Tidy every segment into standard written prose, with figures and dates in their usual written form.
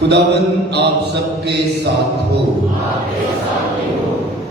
خداوند آپ سب کے ساتھ ہو۔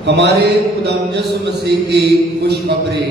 ہمارے خدا یسوع مسیح کی خوشخبری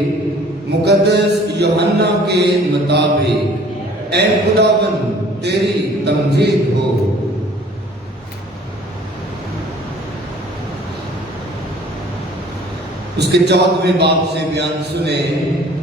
مقدس یوحنا کے مطابق اے خداوند تیری تمجید ہو۔ اس کے 14ویں باب سے بیان سنیں۔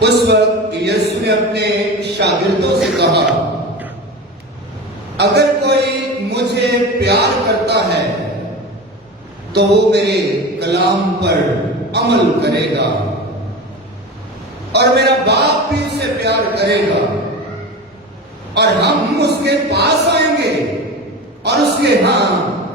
اس وقت یسوع نے اپنے شاگردوں سے کہا، اگر کوئی مجھے پیار کرتا ہے تو وہ میرے کلام پر عمل کرے گا، اور میرا باپ بھی اسے پیار کرے گا، اور ہم اس کے پاس آئیں گے اور اس کے ہاں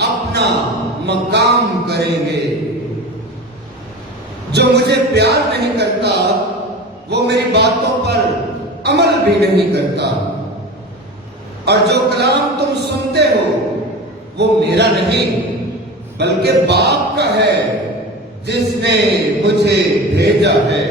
اپنا مقام کریں گے۔ جو مجھے پیار نہیں کرتا وہ میری باتوں پر عمل بھی نہیں کرتا، اور جو کلام تم سنتے ہو وہ میرا نہیں بلکہ باپ کا ہے جس نے مجھے بھیجا ہے۔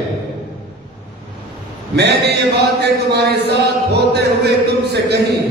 میں نے یہ باتیں تمہارے ساتھ ہوتے ہوئے تم سے کہیں،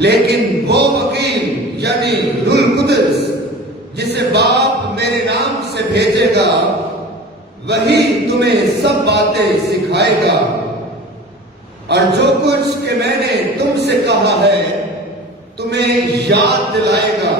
لیکن وہ وکیل یعنی روح القدس جسے باپ میرے نام سے بھیجے گا وہی تمہیں سب باتیں سکھائے گا، اور جو کچھ کہ میں نے تم سے کہا ہے تمہیں یاد دلائے گا۔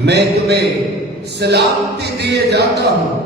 میں تمہیں سلامتی دیے جاتا ہوں،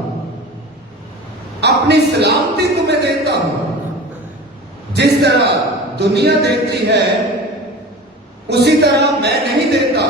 اپنی سلامتی تمہیں دیتا ہوں۔ جس طرح دنیا دیتی ہے اسی طرح میں نہیں دیتا۔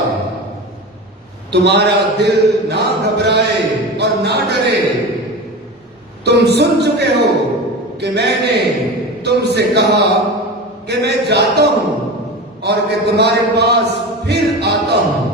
تمہارا دل نہ گھبرائے اور نہ ڈرے۔ تم سن چکے ہو کہ میں نے تم سے کہا کہ میں جاتا ہوں اور کہ تمہارے پاس پھر آتا ہوں۔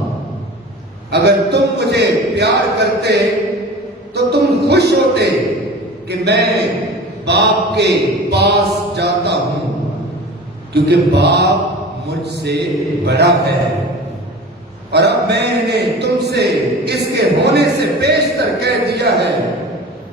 اگر تم مجھے پیار کرتے تو تم خوش ہوتے کہ میں باپ کے پاس جاتا ہوں، کیونکہ باپ مجھ سے بڑا ہے، اور اب میں نے تم سے اس کے ہونے سے بیشتر کہہ دیا ہے،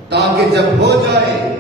تاکہ جب ہو جائے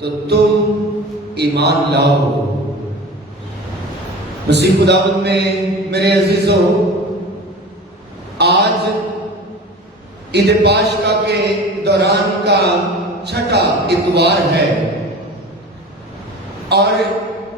تو تم ایمان لاؤ۔ مسیح خداوند میں میرے عزیزو، آج عید پاشکا کے دوران کا 6واں اتوار ہے، اور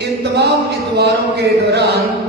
ان تمام اتواروں کے دوران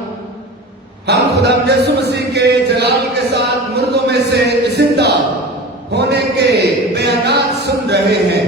ہم خدا یسوع مسیح کے جلال کے ساتھ مردوں میں سے زندہ ہونے کے بیانات سن رہے ہیں،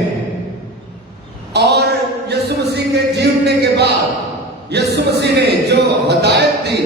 اور یسوع مسیح کے جینے کے بعد یسوع مسیح نے جو ہدایت دی،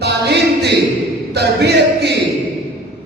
تعلیم دی، تربیت کی،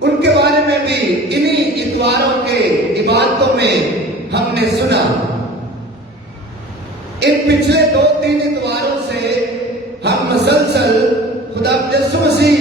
ان کے بارے میں بھی انہی اتواروں کے عبادتوں میں ہم نے سنا۔ ان پچھلے 2-3 اتواروں سے ہم مسلسل خدا یسوع مسیح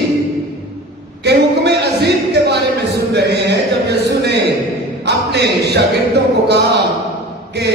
کے حکم عظیم کے بارے میں سن رہے ہیں، جب یسوع نے اپنے شاگردوں کو کہا کہ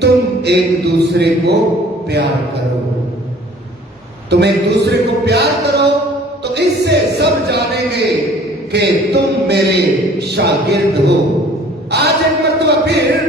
تم ایک دوسرے کو پیار کرو، تم ایک دوسرے کو پیار کرو تو اس سے سب جانیں گے کہ تم میرے شاگرد ہو۔ آج ایک مرتبہ پھر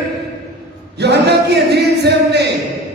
یوحنا کی انجیل سے ہم نے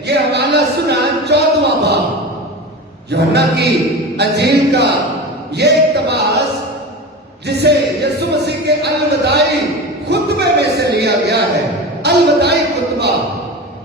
یہ حوالہ سنا، 14واں باب یوحنا کی انجیل کا یہ اقتباس جسے یسوع مسیح کے الوداعی خطبے میں سے لیا گیا ہے۔ الوداعی خطبہ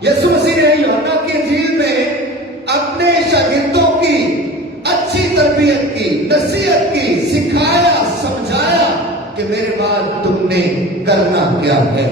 یسوع مسیح نے یوحنا کی انجیل میں اپنے شاگردوں کی اچھی تربیت کی، نصیحت کی، سکھایا، سمجھایا کہ میرے بعد تم نے کرنا کیا ہے۔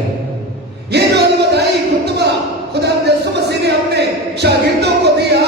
یہ جو الوداعی خطبہ خدا یسوع مسیح نے اپنے شاگردوں کو دیا،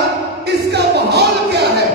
اس کا ماحول کیا ہے؟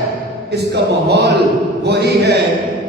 اس کا ماحول وہی ہے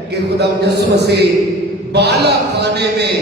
کہ خدا یسوع مسیح بالا خانے میں،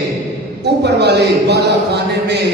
اوپر والے بالا خانے میں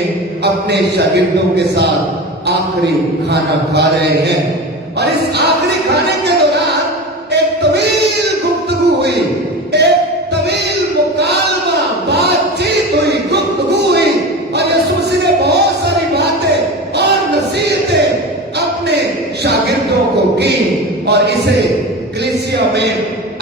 اپنے شاگردوں کے ساتھ آخری کھانا کھا رہے ہیں، اور اس آخری کھانے کے دوران ایک طویل گفتگو ہوئی، ایک طویل مکالمہ، بات چیت ہوئی، گفتگو ہوئی، اور یسوع مسیح نے بہت ساری باتیں اور نصیحتیں اپنے شاگردوں کو کی، اور اسے کلیسیا میں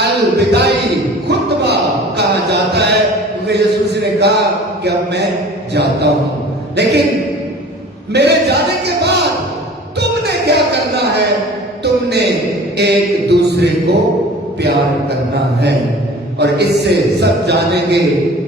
الوداعی خطبہ کہا جاتا ہے، کیونکہ یسوع مسیح نے کہا کہ اب میں جاتا ہوں، لیکن میرے جانے کے بعد تم نے ایک دوسرے کو پیار کرنا ہے، اور اس سے سب جانیں گے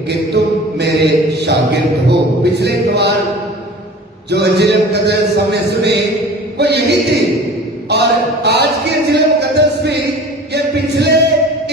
کہ تم میرے شاگرد ہو۔ پچھلے اتوار جو انجیل مقدس ہم نے سنی وہ یہی تھی، اور آج کی انجیل مقدس بھی یہ پچھلے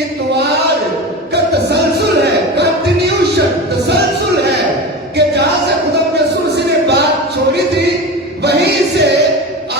اتوار کا تسلسل ہے، کنٹینیوشن، تسلسل ہے، کہ جہاں سے خدا یسوع مسیح نے بات چھوڑی تھی وہیں سے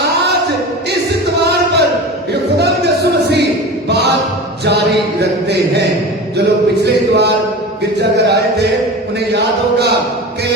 آج اس اتوار پر یہ خدا یسوع مسیح بات جاری رکھتے ہیں۔ جو لوگ پچھلے اتوار گرجا گھر آئے تھے انہیں یاد ہوگا کہ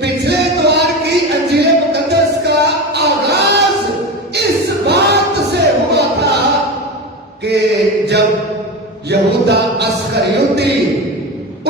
پچھلے اتوار کی انجیل مقدس کا آغاز اس بات سے ہوا تھا کہ جب یہودا اسخریوتی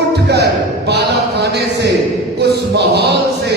اٹھ کر بالا کھانے سے، اس ماحول سے،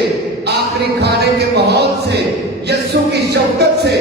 آخری کھانے کے ماحول سے، یسوع کی شفقت سے،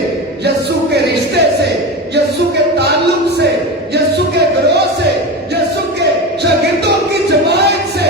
یسوع کے رشتے سے، یسوع کے تعلق سے، یسوع کے گروہ سے، یسوع کے شاگردوں کی جماعت سے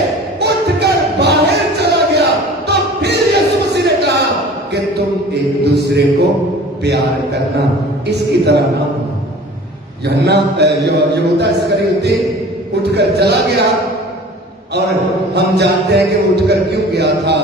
اٹھ کر باہر چلا گیا، تو پھر یسوع مسیح نے کہا کہ تم ایک دوسرے کو پیار کرنا، اس کی طرح نہ ہو۔ یہودا اسخریوتی اٹھ کر چلا گیا، اور ہم جانتے ہیں کہ وہ اٹھ کر کیوں گیا تھا،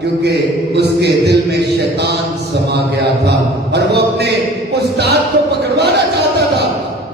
کیونکہ اس کے دل میں شیطان سما گیا تھا اور وہ اپنے استاد کو پکڑوانا چاہتا تھا۔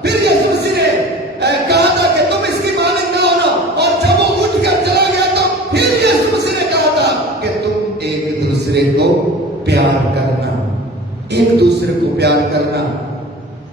پھر یسوع مسیح نے کہا تھا کہ تم اس کی مانند نہ ہونا، اور جب وہ اٹھ کر چلا گیا تو پھر یسوع مسیح نے کہا تھا کہ تم ایک دوسرے کو پیار کرنا، ایک دوسرے کو پیار کرنا۔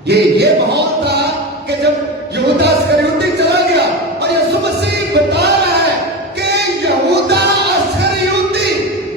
یہ ماحول تھا کہ جب یہودا اسخریوتی چلا گیا، اور یسوع مسیح بتا رہا ہے کہ یہودا اسخریوتی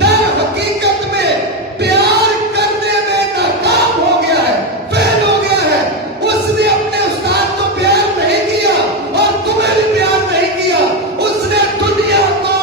در حقیقت میں پیار کرنے میں ناکام ہو گیا ہے، فیل ہو گیا ہے۔ اس نے اپنے استاد کو پیار نہیں کیا، اور تمہیں بھی پیار نہیں کیا۔ اس نے دنیا کو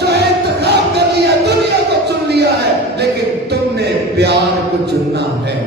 جو ہے انتخاب کر لیا، دنیا کو چن لیا ہے، لیکن تم نے پیار کو چننا ہے،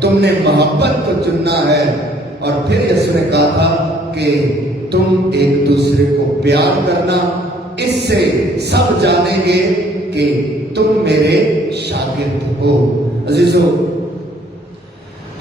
تم نے محبت کو چننا ہے۔ اور پھر یسوع نے کہا تھا کہ تم ایک دوسرے کو پیار کرنا، اس سے سب جانیں گے کہ تم میرے شاگرد ہو۔ عزیزو،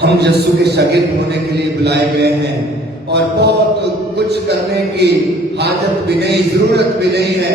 ہم یسوع کے شاگرد ہونے کے لیے بلائے گئے ہیں، اور بہت کچھ کرنے کی حاجت بھی نہیں، ضرورت بھی نہیں ہے۔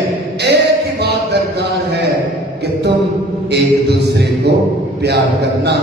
ایک ہی بات درکار ہے کہ تم ایک دوسرے کو پیار کرنا،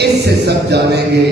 اس سے سب جانیں گے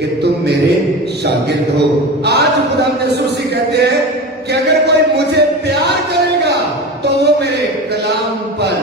کہ تم میرے شاگرد ہو۔ آج خدا یسوع مسیح کہتے ہیں کہ اگر کوئی مجھے پیار کرے گا تو وہ میرے کلام پر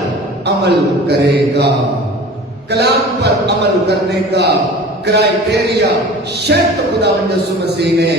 عمل کرے گا۔ کلام پر عمل کرنے کا کرائیٹیریا شرط خدا یسوع مسیح نے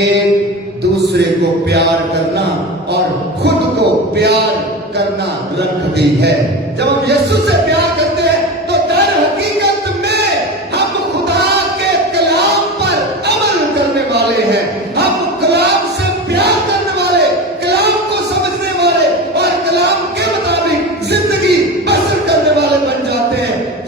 ایک دوسرے کو پیار کرنا اور خود کو پیار کرنا رکھ دی ہے۔ جب ہم یسوع سے پیار کرتے ہیں تو در حقیقت میں ہم خدا کے کلام پر عمل کرنے والے ہیں، ہم کلام سے پیار کرنے والے، کلام کو سمجھنے والے، اور کلام کے مطابق زندگی بسر کرنے والے بن جاتے ہیں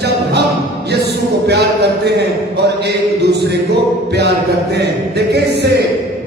جب ہم یسوع کو پیار کرتے ہیں اور ایک دوسرے کو پیار کرتے ہیں۔ دیکھیں اس سے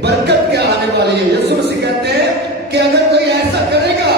برکت کیا آنے والی ہے۔ یسوع مسیح کہتے ہیں کہ اگر کوئی ایسا کرے گا،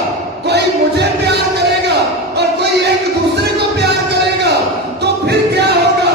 کوئی مجھے پیار کرے گا اور کوئی ایک دوسرے کو پیار کرے گا، تو پھر کیا ہوگا؟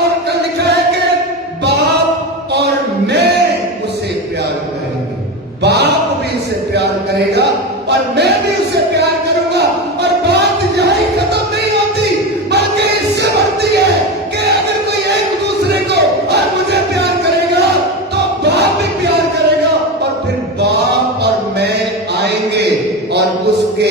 اور لکھا ہے کہ باپ اور میں اسے پیار کریں گے۔ باپ بھی اسے پیار کرے گا اور میں بھی اسے پیار کروں گا۔ اور بات یہی ختم نہیں ہوتی، بلکہ اس سے بڑھتی ہے کہ اگر کوئی ایک دوسرے کو اور مجھے پیار کرے گا تو باپ بھی پیار کرے گا، اور پھر باپ اور میں آئیں گے اور اس کے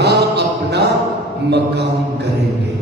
ہاں اپنا مقام کریں گے۔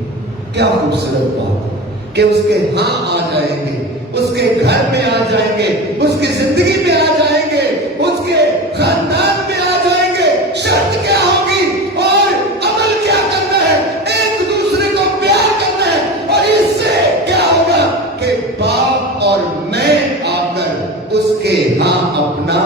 کیا خوبصورت بات کہ اس کے ہاں آ جائیں گے، اس کے گھر میں آ جائیں گے، اس کی زندگی میں آ جائیں گے، اس کے خاندان میں آ جائیں گے۔ شرط کیا ہوگی اور عمل کیا کرنا ہے؟ ایک دوسرے کو پیار کرنا ہے، اور اس سے کیا ہوگا کہ باپ اور میں آ کر اس کے ہاں اپنا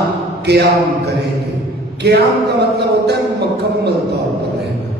قیام کریں گے۔ قیام کا مطلب ہوتا ہے مکمل طور پر رہنا،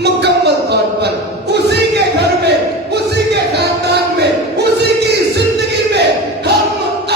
مکمل طور پر اسی کے گھر میں، اسی کے خاندان میں، اسی کی زندگی میں ہم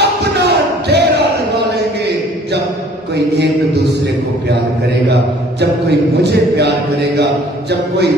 اپنا ڈیرا لگا لیں گے جب کوئی ایک دوسرے کو پیار کرے گا، جب کوئی مجھے پیار کرے گا، جب کوئی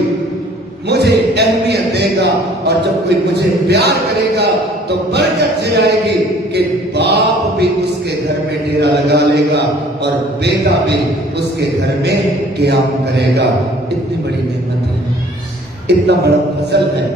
مجھے اہمیت دے گا، اور اور جب کوئی مجھے پیار کرے گا تو برکت یہ آئے گی کہ باپ بھی اس کے گھر میں ڈیرا لگا لے گا اور بیٹا بھی اس کے گھر میں قیام کرے گا. اتنی بڑی نعمت ہے، اتنا بڑا فضل ہے.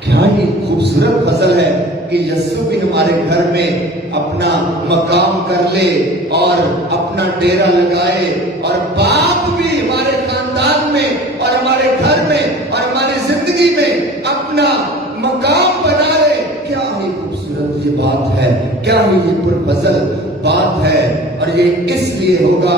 کیا ہی خوبصورت فضل ہے کہ یسوع بھی ہمارے گھر میں اپنا مقام کر لے اور اپنا ڈیرا لگائے، اور باپ بھی ہمارے خاندان میں اور ہمارے گھر میں اور ہماری زندگی میں اپنا مقام بنا لے. کیا ہی خوبصورت یہ بات ہے، کیا ہی یہ پرفضل بات ہے. اور یہ اس لیے ہوگا،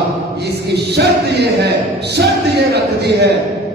اس کی شرط یہ ہے، شرط یہ رکھ دی ہے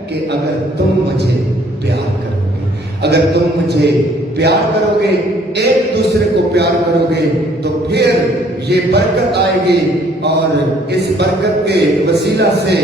کہ اگر تم مجھے پیار کرو گے، اگر تم مجھے پیار کرو گے، ایک دوسرے کو پیار کرو گے، تو پھر یہ برکت آئے گی. اور اس برکت کے وسیلہ سے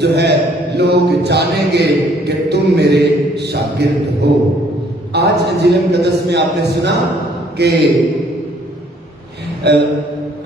جو ہے لوگ جانیں گے کہ تم میرے شاگرد ہو. آج انجیل مقدس میں آپ نے سنا کہ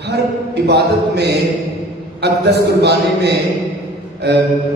ہر عبادت میں، اقدس قربانی میں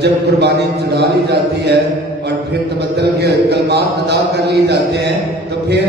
جب قربانی چڑھا لی جاتی ہے اور پھر تبدل کے کلمات ادا کر لیے جاتے ہیں، تو پھر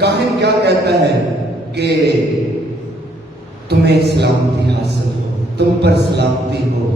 کاہن کیا کہتا ہے کہ تمہیں سلامتی حاصل ہو، تم پر سلامتی ہو.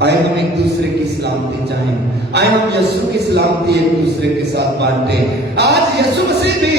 آئے ہم ایک دوسرے کی سلامتی چاہیں، آئے ہم یسوع کی سلامتی ایک دوسرے کے ساتھ بانٹیں. آج یسوع مسیح بھی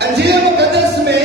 انجیل مقدس میں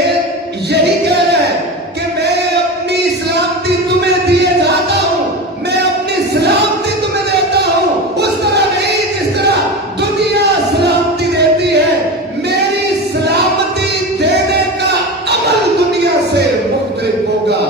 یہی کہہ رہا ہے کہ میں اپنی سلامتی تمہیں دیے جاتا ہوں، میں اپنی سلامتی تمہیں دیتا ہوں. اس طرح نہیں جس طرح دنیا سلامتی دیتی ہے. میری سلامتی دینے کا عمل دنیا سے مختلف ہوگا.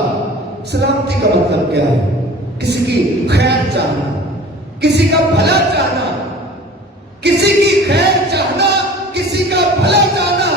سلامتی کا مطلب کیا ہے؟ کسی کی خیر چاہنا، کسی کا بھلا چاہنا، کسی کی خیر چاہنا، کسی کا بھلا چاہنا.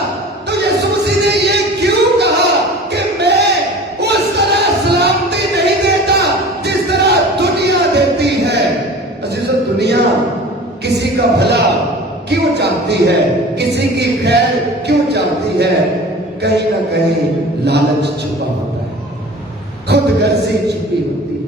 تو یسوع مسیح نے یہ کیوں کہا کہ میں اس طرح سلامتی نہیں دیتا جس طرح دنیا دیتی ہے. عزیزو، دنیا کسی کا بھلا کیوں چاہتی ہے، کسی کی خیر کیوں چاہتی ہے؟ کہیں نہ کہیں لالچ چھپا ہوتا ہے، خود غرضی چھپی ہوتی ہے.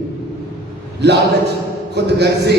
لالچ، خود غرضی.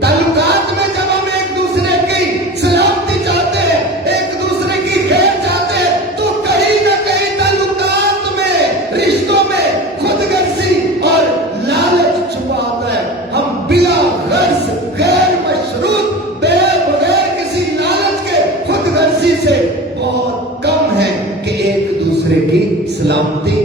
تعلقات میں جب ہم ایک دوسرے کی سلامتی چاہتے ہیں، ایک دوسرے کی خیر چاہتے ہیں، تو کہیں نہ کہیں تعلقات میں، رشتوں میں خود غرضی اور لالچ چھپا ہوتا ہے. ہم بلا غرض، غیر مشروط، بغیر کسی لالچ کے خود غرضی سے بہت کم ہے کہ ایک دوسرے کی سلامتی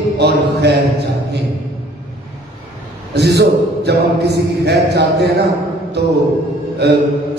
اور خیر چاہیں. عزیزو، جب ہم کسی کی خیر چاہتے ہیں نا تو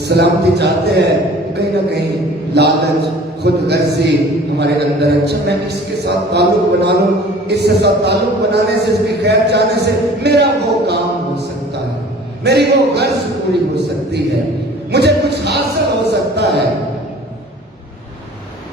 سلامتی چاہتے ہیں، کہیں نہ کہیں لالچ، خود غرضی ہمارے اندر. اچھا، میں اس کے ساتھ تعلق بنا لوں، اس کے ساتھ تعلق بنانے سے، اس کی خیر چاہنے سے میرا وہ کام ہو سکتا ہے، میری وہ غرض پوری ہو سکتی ہے، مجھے کچھ حاصل ہو سکتا ہے.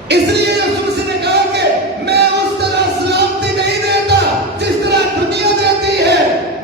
اس لیے یسوع مسیح نے کہا کہ میں اس طرح سلامتی نہیں دیتا جس طرح دنیا دیتی ہے.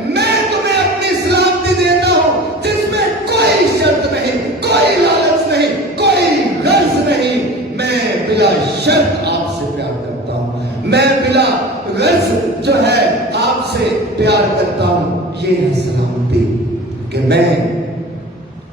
میں تمہیں اپنی سلامتی دیتا ہوں جس میں کوئی شرط نہیں، کوئی لالچ نہیں، کوئی غرض نہیں. میں بلا شرط آپ سے پیار کرتا ہوں، میں بلا غرض جو ہے آپ سے پیار کرتا ہوں. یہ ہے سلامتی، کہ میں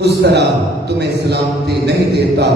اس طرح تمہیں سلامتی نہیں دیتا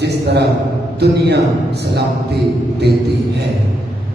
جس طرح دنیا سلامتی دیتی ہے.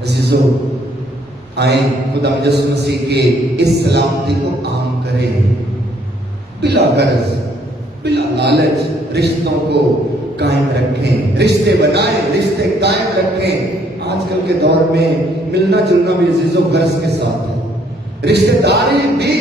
عزیزو، آئیں خدا یسوع مسیح کے اس سلامتی کو عام کریں، بلا غرض، بلا لالچ رشتوں کو قائم رکھیں، رشتے بنائیں، رشتے قائم رکھیں. آج کل کے دور میں ملنا جلنا بھی عزیزو غرض کے ساتھ ہے، رشتے داری بھی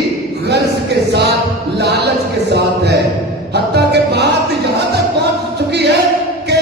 غرض کے ساتھ، لالچ کے ساتھ ہے. حتیٰ کہ بات یہاں تک پہنچ چکی ہے کہ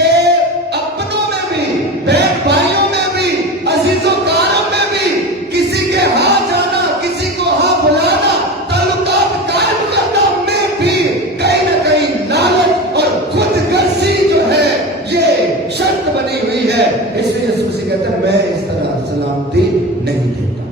اپنوں میں بھی، بہن بھائیوں میں بھی، عزیز و کاروں میں بھی کسی کے ہاں جانا، کسی کو ہاں بلانا، تعلقات قائم کرنا میں بھی کہیں نہ کہیں لالچ اور خود غرضی جو ہے یہ شرط بنی ہوئی ہے. اس لیے یسوع مسیح کہتا ہے میں اس طرح سلامتی نہیں دیتا،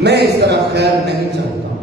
میں اس طرح خیر نہیں چاہتا،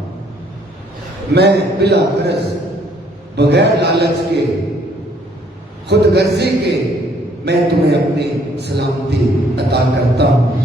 میں بلا غرض، بغیر لالچ کے، خود غرضی کے میں تمہیں اپنی سلامتی عطا کرتا ہوں.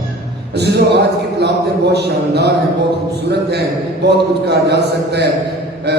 عزیزو، آج کی تلاوتیں بہت شاندار ہیں، بہت خوبصورت ہیں، بہت کچھ کہا جا سکتا ہے.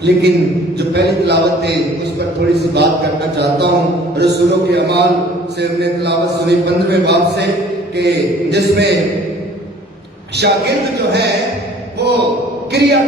لیکن جو پہلی تلاوت ہے اس پر تھوڑی سی بات کرنا چاہتا ہوں۔ رسولوں کے اعمال سے ہم نے تلاوت سنی 15ویں باب سے، کہ جس میں شاگرد جو ہے وہ کریا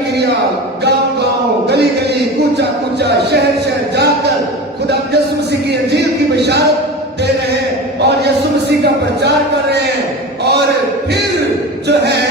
گاؤں گاؤں گلی گلی کوچا کوچا شہر شہر جا کر خدا یسوع مسیح کی انجیل کی بشارت دے رہے ہیں اور یسوع مسیح کا پرچار کر رہے ہیں، اور پھر جو ہے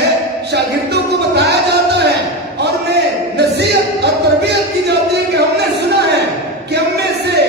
شاگردوں کو بتایا جاتا ہے اور انہیں نصیحت اور تربیت کی جاتی ہے کہ ہم نے سنا ہے کہ ہم میں سے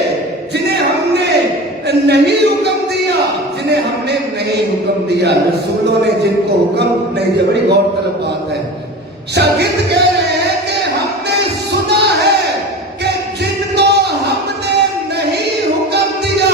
جنہیں ہم نے نہیں حکم دیا، جنہیں ہم نے نہیں حکم دیا، رسولوں نے جن کو حکم نہیں دیا۔ بڑی غور طلب بات ہے۔ شاگرد کہہ رہے ہیں کہ ہم نے سنا ہے کہ جن کو ہم نے نہیں حکم دیا،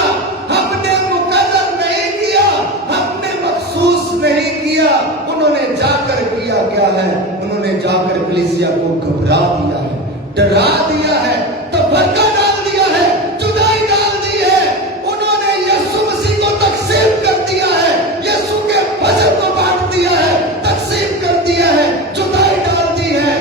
ہم نے مقرر نہیں کیا، ہم نے مخصوص نہیں کیا، انہوں نے جا کر کیا کیا ہے؟ انہوں نے جا کر کلیسیا کو گھبرا دیا ہے، ڈرا دیا ہے، تفرقہ ڈال دیا ہے، جدائی ڈال دی ہے۔ انہوں نے یسوع مسیح کو تقسیم کر دیا ہے، یسوع کے وجن کو بانٹ دیا ہے، تقسیم کر دیا ہے، جدائی ڈال دی ہے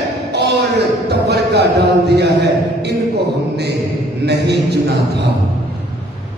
اور تفرقہ ڈال دیا ہے۔ ان کو ہم نے نہیں چنا تھا۔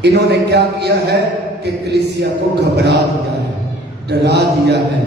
انہوں نے کیا کیا ہے کہ کلیسیا کو گھبرا دیا ہے، ڈرا دیا ہے،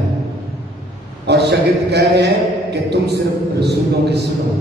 اور شاگرد کہہ رہے ہیں کہ تم صرف رسولوں کی سنو،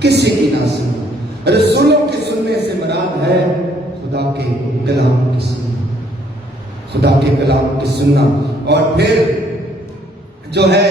کسی کی نہ سنو۔ رسولوں کی سننے سے مراد ہے خدا کے کلام کی سننا، خدا کے کلام کی سننا۔ اور پھر جو ہے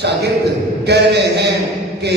شاگرد کہہ رہے ہیں کہ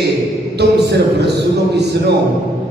تم صرف رسولوں کی سنو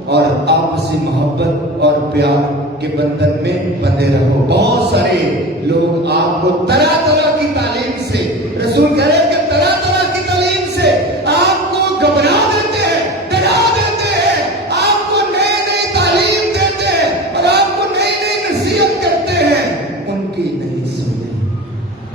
اور آپسی محبت اور پیار کے بندھن میں بندھے رہو۔ بہت سارے لوگ آپ کو طرح طرح کی تعلیم سے، رسول کہہ رہے ہیں کہ طرح طرح کی تعلیم سے آپ کو گھبرا دیتے ہیں، ڈرا دیتے ہیں، آپ کو نئی نئی تعلیم دیتے ہیں اور آپ کو نئی نئی نصیحت کرتے ہیں، ان کی نہیں سنتے۔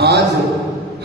آج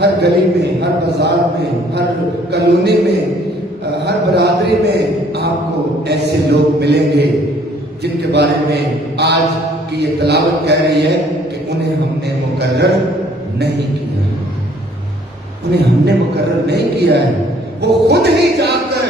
ہر گلی میں، ہر بازار میں، ہر کالونی میں، ہر برادری میں آپ کو ایسے لوگ ملیں گے جن کے بارے میں آج کی یہ تلاوت کہہ رہی ہے کہ انہیں ہم نے مقرر نہیں کیا، انہیں ہم نے مقرر نہیں کیا ہے۔ وہ خود ہی جا کر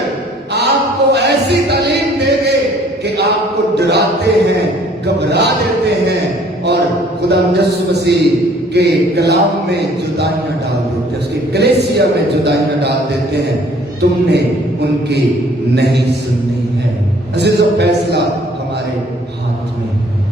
آپ کو ایسی تعلیم دے گے کہ آپ کو ڈراتے ہیں، گھبرا دیتے ہیں اور خدا یسوع مسیح کے کلام میں جدائیاں ڈال دیتے ہیں، اس کی کلیسیا میں جدائیاں ڈال دیتے ہیں۔ تم نے ان کی نہیں سننی ہے۔ عزیزو، فیصلہ ہمارے ہاتھ میں ہے،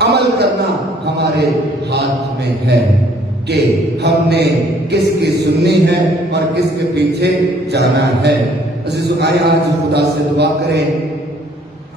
عمل کرنا ہمارے ہاتھ میں ہے کہ ہم نے کس کی سننی ہے اور کس کے پیچھے جانا ہے۔ عزیزو، آئے آج خدا سے دعا کریں،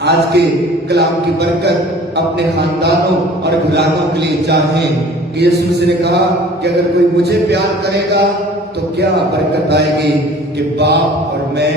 آج کے کلام کی برکت اپنے خاندانوں اور گھرانوں کے لیے چاہیں کہ یسوع مسیح نے کہا کہ اگر کوئی مجھے پیار کرے گا تو کیا برکت آئے گی کہ باپ اور میں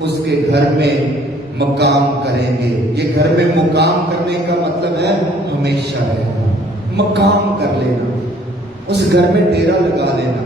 اس کے گھر میں مقام کریں گے۔ یہ گھر میں مقام کرنے کا مطلب ہے ہمیشہ رہنا، مقام کر لینا، اس گھر میں ڈیرا لگا لینا۔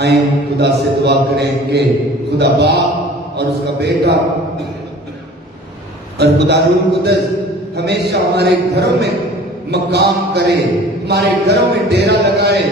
آئیں خدا سے دعا کریں کہ خدا باپ اور اس کا بیٹا اور خدا روح القدس ہمیشہ ہمارے گھروں میں مقام کرے، ہمارے گھروں میں ڈیرا لگائے،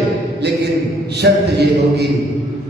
لیکن شرط یہ ہوگی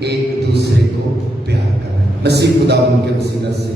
ایک دوسرے کو پیار کرنا۔ مسیح خدا ان کے وسیلہ سے